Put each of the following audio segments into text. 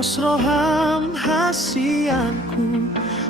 Rosroham hasianku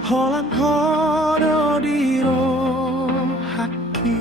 holan hodo diro haki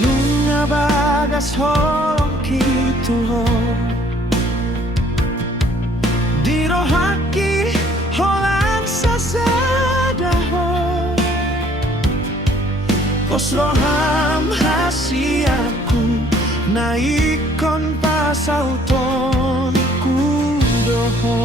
Nunga bagas holong kitu ho diro haki holan sasada ho Rosroham hasianku naikon pasauton kudoho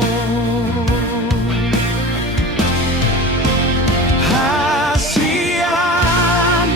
Hasian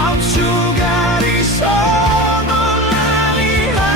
au sugari sono laliha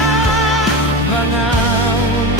bangaun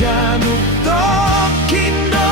ganuk tokindo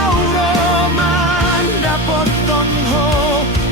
auroman dapoton ho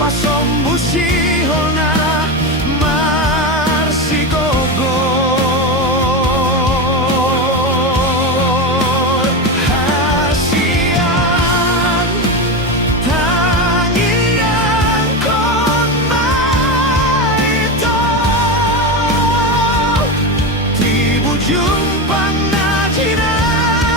pasombusi hona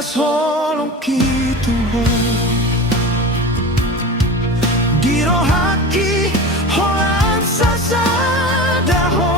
Holong kitu ho diro haki holan sasada ho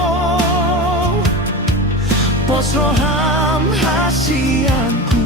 Rosroham hasianku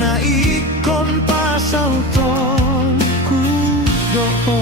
naikon pasauton kudoho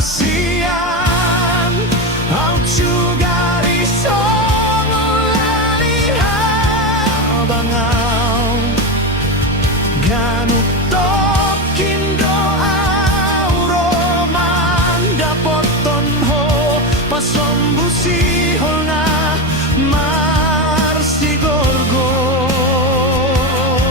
Hasian au sugari bangau ganuk